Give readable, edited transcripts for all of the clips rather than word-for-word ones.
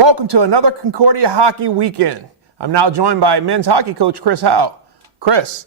Welcome to another Concordia Hockey Weekend. I'm now joined by men's hockey coach Chris Howe. Chris,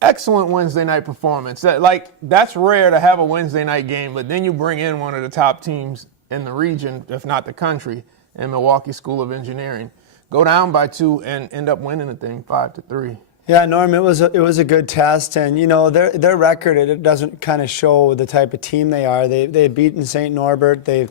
excellent Wednesday night performance. That's rare to have a Wednesday night game, but then you bring in one of the top teams in the region, if not the country, in Milwaukee School of Engineering. Go down by 2 and end up winning the thing 5-3. Yeah, Norm, it was a good test, and you know their record, it doesn't kind of show the type of team they are. They've beaten St. Norbert, they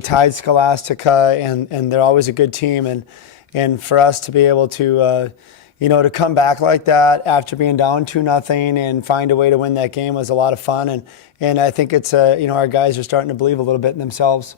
tied Scholastica, and they're always a good team. And for us to be able to to come back like that after being down 2-0 and find a way to win that game was a lot of fun. And I think it's our guys are starting to believe a little bit in themselves.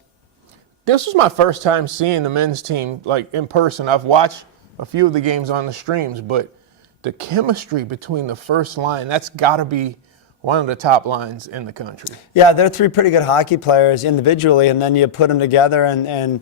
This was my first time seeing the men's team in person. I've watched a few of the games on the streams, but the chemistry between the first line, that's got to be one of the top lines in the country. Yeah, they're three pretty good hockey players individually, and then you put them together and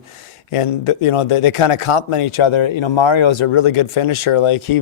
they kind of complement each other. You know, Mario's a really good finisher. Like he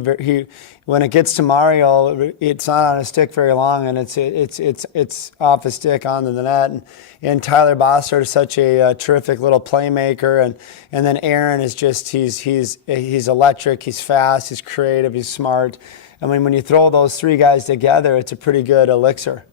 when it gets to Mario, it's not on a stick very long, and it's off a stick onto the net. And Tyler Bossert is such a terrific little playmaker, and then Aaron is just he's electric. He's fast. He's creative. He's smart. I mean, when you throw those three guys together, it's a pretty good elixir.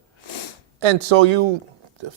And so you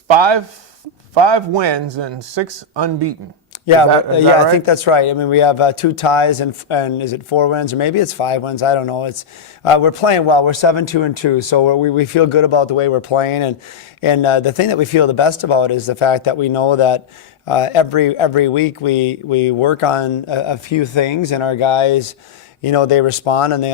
five wins and 6 unbeaten. Yeah, is that right? I think that's right. I mean, we have 2 ties and is it 4 wins or maybe it's 5 wins? I don't know. It's we're playing well. We're 7-2-2, so we feel good about the way we're playing. And the thing that we feel the best about is the fact that we know that every week we work on a few things, and our guys, they respond and they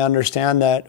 understand that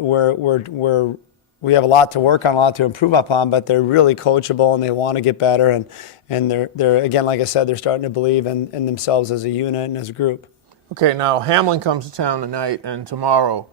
we have a lot to work on, a lot to improve upon, but they're really coachable and they want to get better. And they're again, like I said, they're starting to believe in themselves as a unit and as a group. Okay, now Hamline comes to town tonight and tomorrow.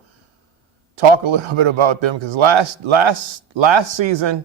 Talk a little bit about them, because last season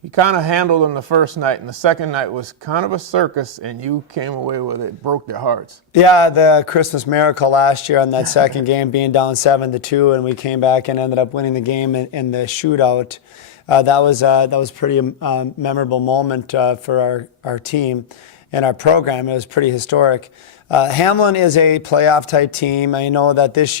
you kind of handled them the first night, and the second night was kind of a circus, and you came away with it, broke their hearts. Yeah, the Christmas miracle last year on that second game, being down 7-2, and we came back and ended up winning the game in the shootout. That was pretty memorable moment for our team and our program. It was pretty historic. Hamline is a playoff type team. I know that this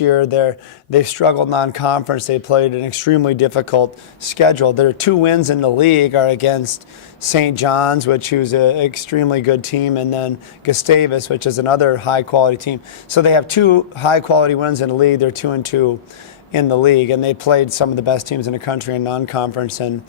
year they've struggled non-conference. They played an extremely difficult schedule. Their 2 wins in the league are against St. John's, who's an extremely good team, and then Gustavus, which is another high-quality team. So they have 2 high-quality wins in the league. They're 2-2 in the league, and they played some of the best teams in the country in non-conference, and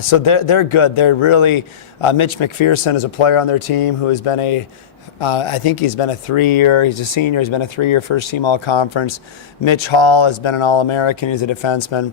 so they're good. They're really Mitch McPherson is a player on their team who has been I think he's been a 3-year. He's a senior. He's been a 3-year first-team All-Conference. Mitch Hall has been an All-American. He's a defenseman.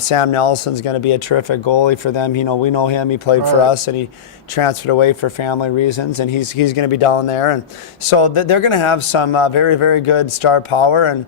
Sam Nelson's going to be a terrific goalie for them. We know him. He played for us, and he transferred away for family reasons, and he's going to be down there. And so they're going to have some very, very good star power. And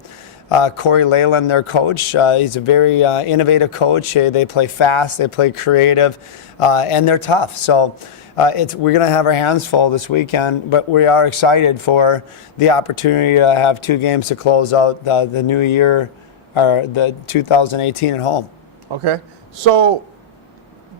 Corey Leyland, their coach, he's a very innovative coach. They play fast. They play creative, and they're tough. So we're going to have our hands full this weekend, but we are excited for the opportunity to have 2 games to close out the new year, or the 2018 at home. Okay, so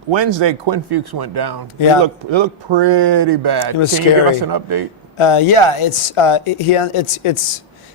Wednesday, Quinn Fuchs went down. Yeah. It looked pretty bad. It was Can scary. you give us an update?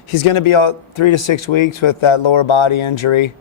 He's going to be out 3 to 6 weeks with that lower body injury,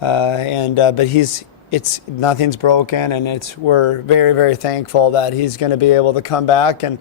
but nothing's broken, and we're very, very thankful that he's going to be able to come back and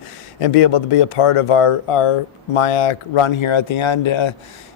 be able to be a part of our MIAC run here at the end.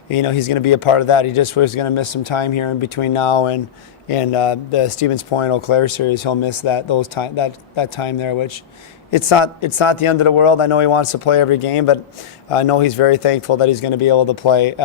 He's going to be a part of that. He just was going to miss some time here in between now and the Stevens Point Eau Claire series. He'll miss that time there, which it's not the end of the world. I know he wants to play every game, but I know he's very thankful that he's going to be able to play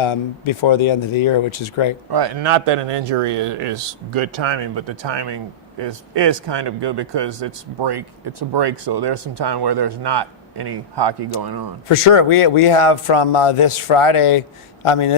before the end of the year, which is great. Right, and not that an injury is good timing, but the timing is kind of good because it's a break, so there's some time where there's not any hockey going on. For sure. We have from this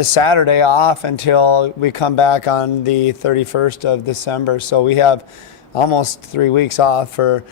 Saturday off until we come back on the 31st of December. So we have almost 3 weeks off for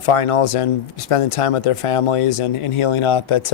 finals and spending time with their families and healing up. It's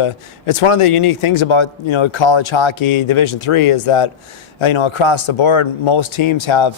one of the unique things about college hockey Division III is that across the board most teams have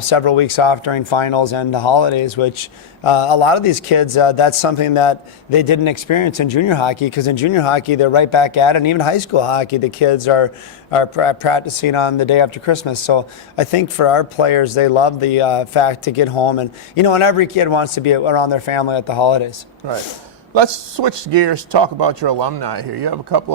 several weeks off during finals and the holidays, which a lot of these kids, that's something that they didn't experience in junior hockey, because in junior hockey, they're right back at it. And even high school hockey, the kids are practicing on the day after Christmas. So I think for our players, they love the fact to get home. And, and every kid wants to be around their family at the holidays. Right. Let's switch gears, talk about your alumni here. You have a couple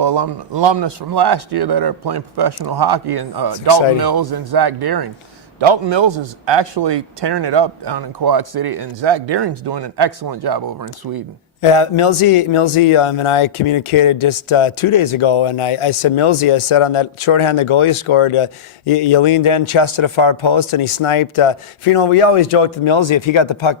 of alumnus from last year that are playing professional hockey, and Dalton exciting. Mills and Zach Doerring. Dalton Mills is actually tearing it up down in Quad City, and Zach Deering's doing an excellent job over in Sweden. Yeah, Millsy and I communicated just 2 days ago, and I said, Millsy, I said, on that shorthand the goal you scored, you leaned in, chest to the far post, and he sniped. We always joked with Millsy, if he got the puck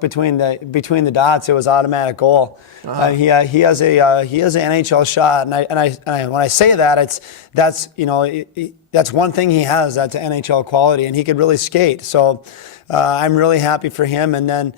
between the dots, it was automatic goal. He has an NHL shot, and when I say that, that's one thing he has. That's NHL quality, and he could really skate. So I'm really happy for him. And then,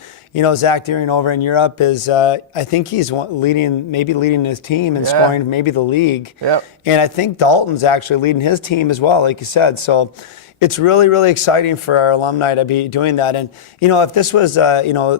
Zach Doerring over in Europe is, I think he's leading his team and scoring maybe the league. Yep. And I think Dalton's actually leading his team as well, like you said. So it's really, really exciting for our alumni to be doing that. And, if this was,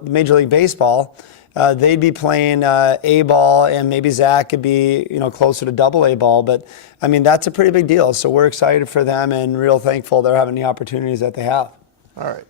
Major League Baseball, they'd be playing A ball, and maybe Zach could be, closer to double A ball. But, that's a pretty big deal. So we're excited for them and real thankful they're having the opportunities that they have. All right.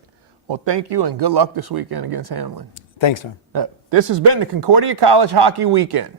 Well, thank you, and good luck this weekend against Hamline. Thanks, Tom. This has been the Concordia College Hockey Weekend.